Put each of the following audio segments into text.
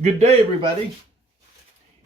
Good day, everybody.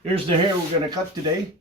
Here's the hair we're gonna cut today,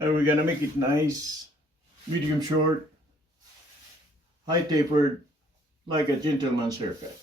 and we're gonna make it nice, medium short, high tapered, like a gentleman's haircut.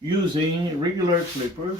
Using regular clipper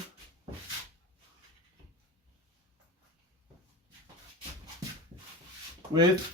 with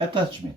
attachment,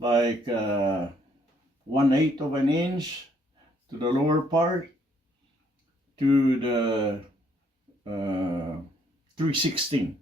like 1/8 of an inch to the lower part to the 3/16,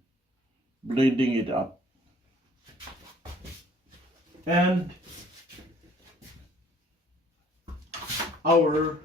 blending it up, and our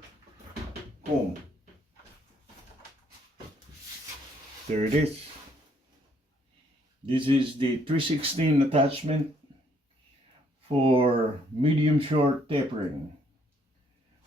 comb. There it is. This is the 3/16 attachment for medium short tapering.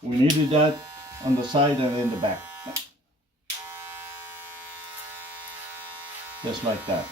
We needed that on the side and in the back. Just like that.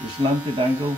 The slanted angle,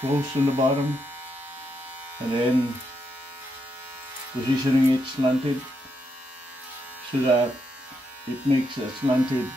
close in the bottom, and then positioning it slanted so that it makes a slanted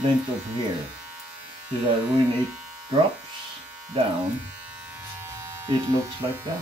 length of hair, so that when it drops down, it looks like that.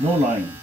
No lines.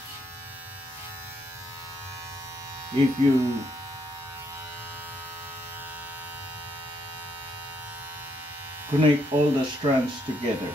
If you connect all the strands together,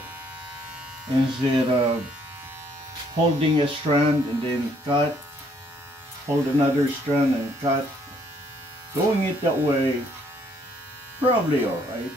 instead of holding a strand and then cut, hold another strand and cut, doing it that way, probably alright.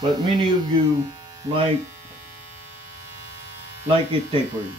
But many of you like it tapered.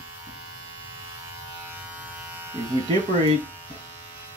If we taper it,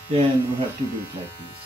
then we have to do it like this.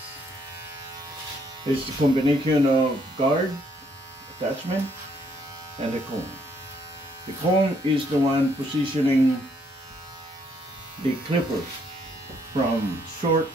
It's the combination of guard, attachment, and the comb. The comb is the one positioning the clipper from short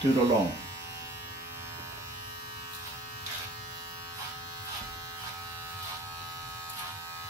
to the long.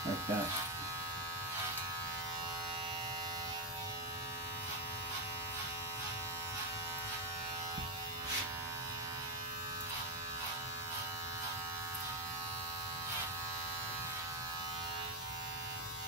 Like that.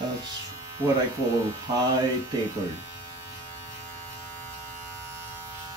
That's what I call high tapered,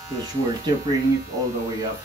because we're tapering it all the way up.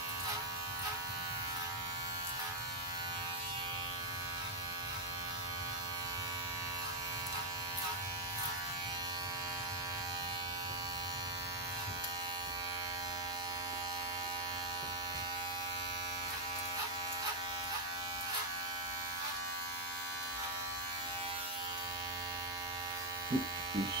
Oops.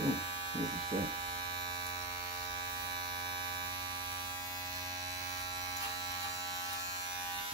Oh, what is that?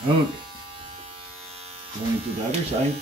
Okay. Going to the other side.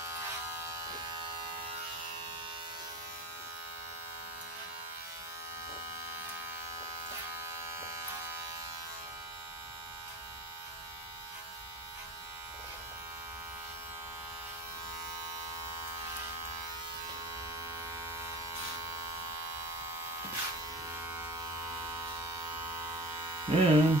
And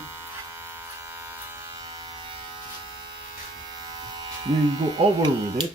we go over with it.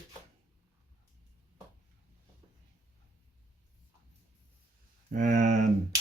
And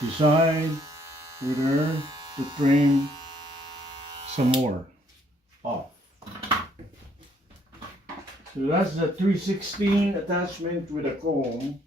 decide whether to trim some more off. So that's the 316 attachment with a comb.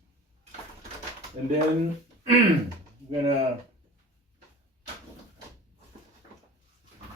And then I'm gonna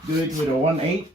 do it with a 1/8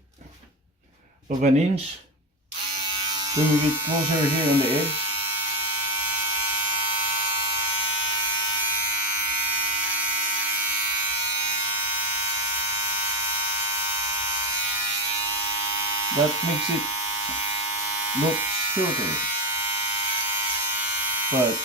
of an inch. Then we get closer here on the edge. That makes it look shorter, but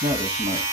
not as much.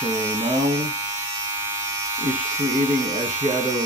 So now it's creating a shadow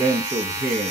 length of hair.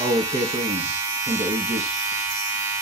Our tapering on the edges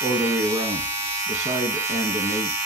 all the way around the side and the nape.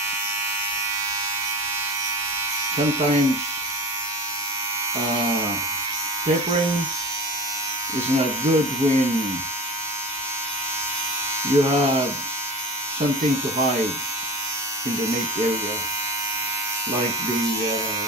Sometimes tapering is not good when you have something to hide in the nape area, like the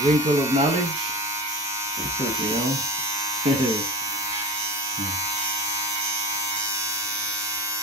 wrinkle of knowledge, you know.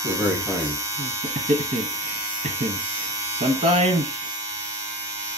They're very kind. Sometimes,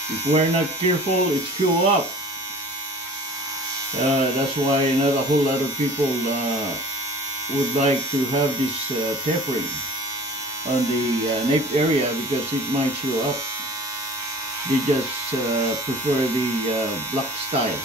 if we're not careful, it show up. That's why not a whole lot of people would like to have this tapering on the nape area because it might show up. They just prefer the block style.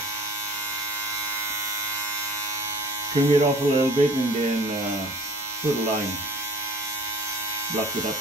Trim it off a little bit and then put a line. Block it up.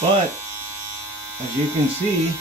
But as you can see,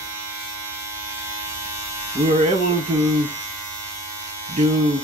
we were able to do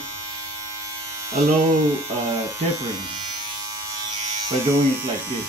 a low tapering by doing it like this.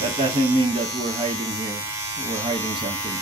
That doesn't mean that we're hiding here. We're hiding something.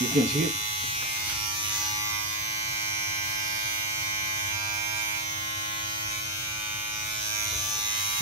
You can see it.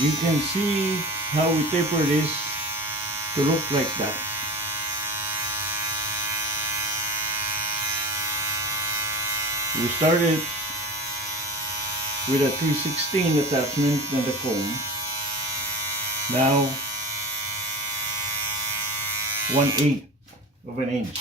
You can see how we taper this to look like that. We started with a 316 attachment and the comb. Now 1/8 of an inch.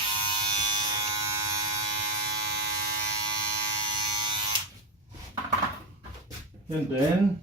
And then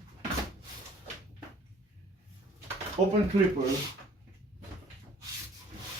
open clipper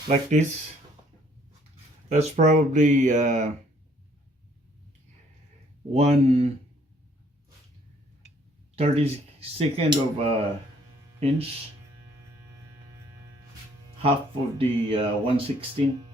like this. That's probably 1/32 of an inch, half of the 1/16.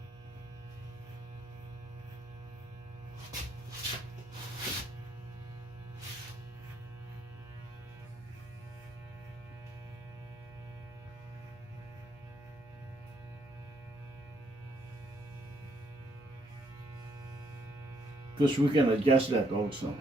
Because we can adjust that also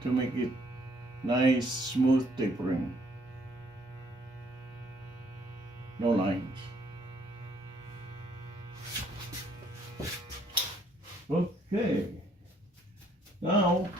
to make it nice, smooth tapering. No lines. Okay. Now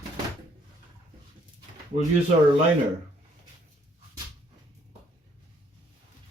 we'll use our liner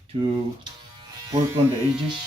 to work on the edges.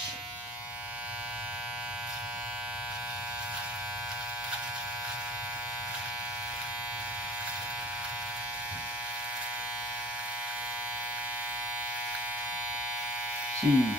See,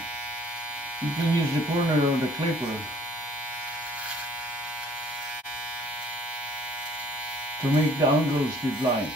you can use the corner of the clipper to make the angles you'd like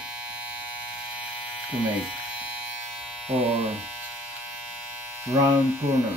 to make, or round corner.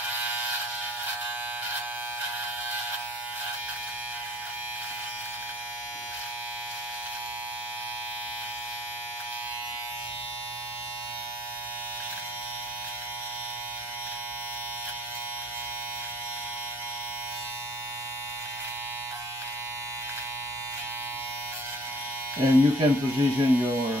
And you can position your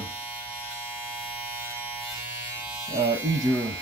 edger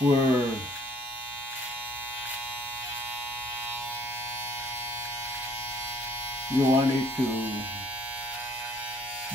where you want it to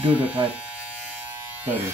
do the cut better.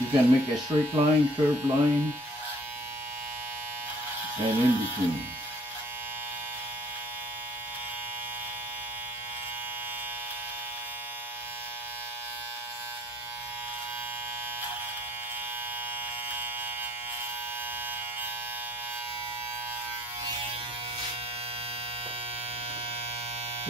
You can make a straight line, curved line, and in between.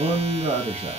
On the other side.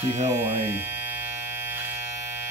See how I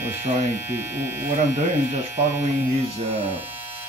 was trying to, what I'm doing is just following his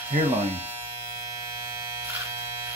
hairline.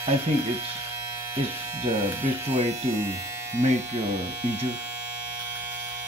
I think it's the best way to make your edger,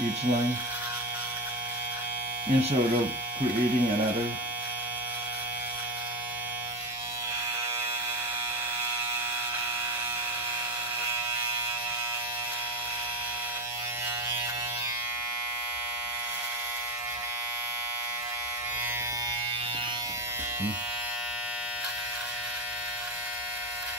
each line, instead of creating another.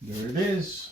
There it is.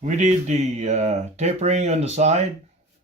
We did the tapering on the side,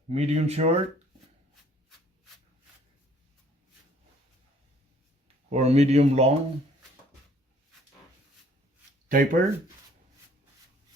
medium short, or medium long, tapered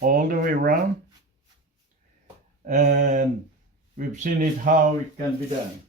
all the way around, and we've seen it how it can be done.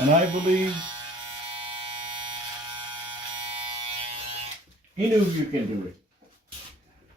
And I believe any of you can do it,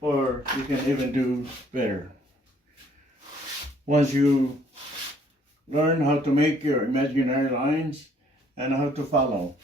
or you can even do better. Once you learn how to make your imaginary lines and how to follow.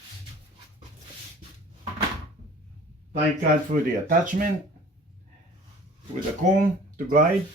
Thank God for the attachment with a comb to guide.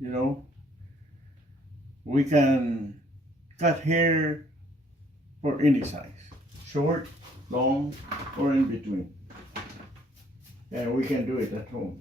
You know, we can cut hair for any size, short, long, or in between. And we can do it at home.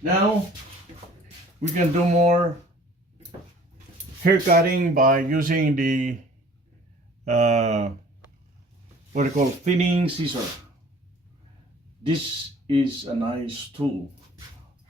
Now, we can do more hair cutting by using the what they call thinning scissor. This is a nice tool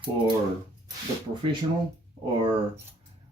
for the professional, or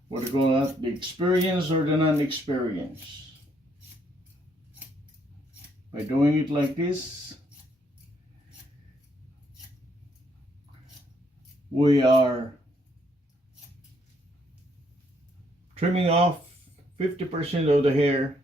what do you call that, the experienced or the non-experienced. By doing it like this, we are trimming off 50% of the hair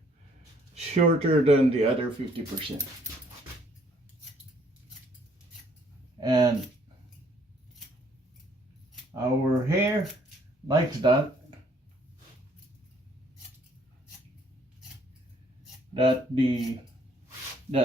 shorter than the other 50%. And Our hair likes that. That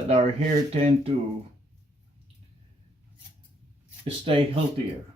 our hair tend to stay healthier.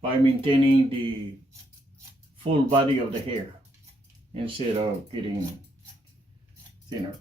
By maintaining the full body of the hair instead of getting thinner.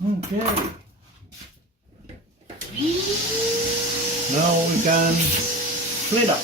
Okay. Now we can clean up.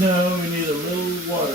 Now we need a little water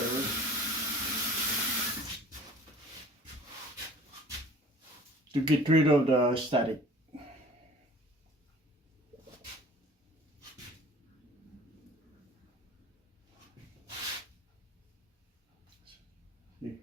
to get rid of the static. See?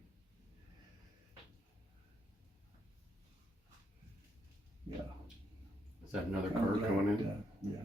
Yeah. Is that another card going in? Yeah.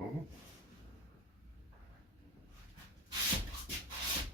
Oh.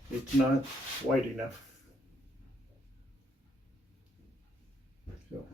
It's not white enough. So.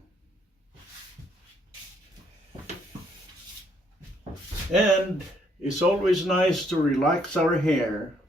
And it's always nice to relax our hair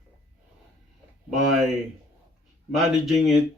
by managing it,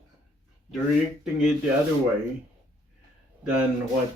directing it the other way than what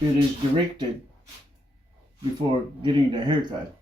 it is directed before getting the haircut,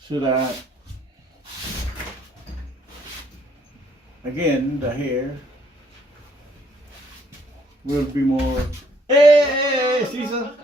so that again the hair will be more. Hey, Caesar!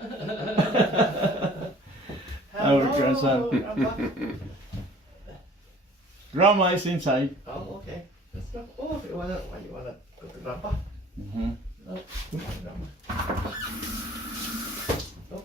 Our grandson. Grandma is inside. Oh, okay. Let's go. Oh, you wanna go to Grandpa? Mm-hmm. No. Come on, Grandma. Oh.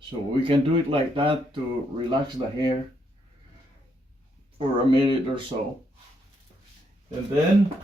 So we can do it like that to relax the hair for a minute or so, and then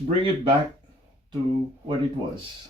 bring it back to what it was,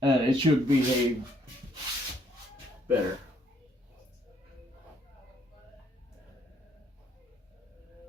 and it should behave better.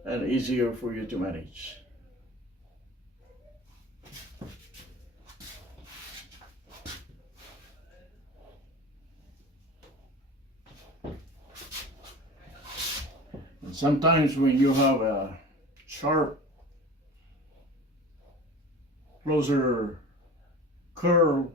And easier for you to manage. And sometimes when you have a sharp, closer curl,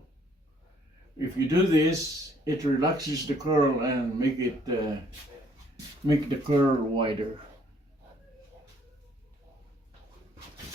if you do this, it relaxes the curl and make the curl wider.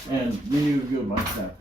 And many of you like that.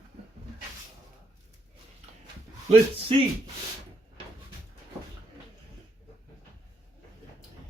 Let's see.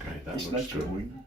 Okay, that It's looks not good. showing.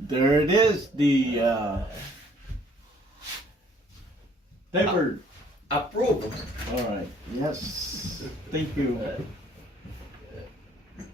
There it is, the tapered. Approve. All right. Yes. Thank you.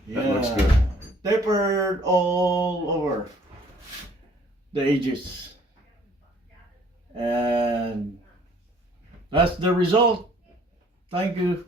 That looks good. Tapered all over the edges. And that's the result. Thank you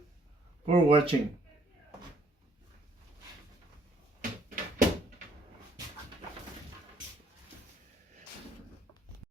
for watching.